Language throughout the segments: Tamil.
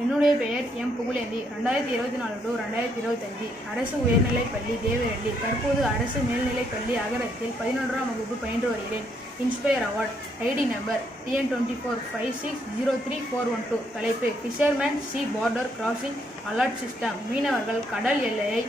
என்னுடைய பெயர் எம். புகழேந்தி. 2024 to 2025 அரசு உயர்நிலைப்பள்ளி தேவரள்ளி, தற்போது அரசு மேல்நிலைப்பள்ளி அகரத்தில் 11ஆம் வகுப்பு பயின்று வருகிறேன். Inspire award ID number TN2456034112. தலைப்பு fisherman sea border crossing alert system. மீனவர்கள் கடல் எல்லையை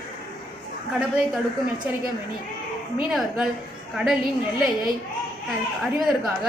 கடப்பதை தடுக்கும் எச்சரிக்கை மணி. மீனவர்கள் கடலின் எல்லையை அறிவதற்காக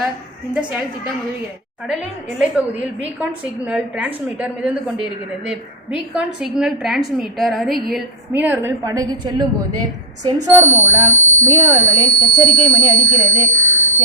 இந்த செயல் திட்டம் உதவுகிறது. கடலின் எல்லைப்பகுதியில் பீகான் சிக்னல் டிரான்ஸ்மிட்டர் மிதந்து கொண்டிருக்கிறது. பீகான் சிக்னல் டிரான்ஸ்மிட்டர் அருகில் மீனவர்கள் படகு செல்லும்போது சென்சார் மூலம் மீனவர்களின் எச்சரிக்கை மணி அடிக்கிறது.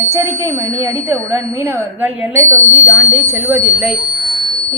எச்சரிக்கை மணி அடித்தவுடன் மீனவர்கள் எல்லைப்பகுதி தாண்டி செல்வதில்லை.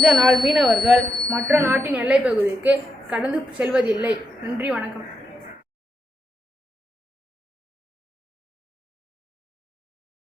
இதனால் மீனவர்கள் மற்ற நாட்டின் எல்லைப்பகுதிக்கு கடந்து செல்வதில்லை. நன்றி, வணக்கம்.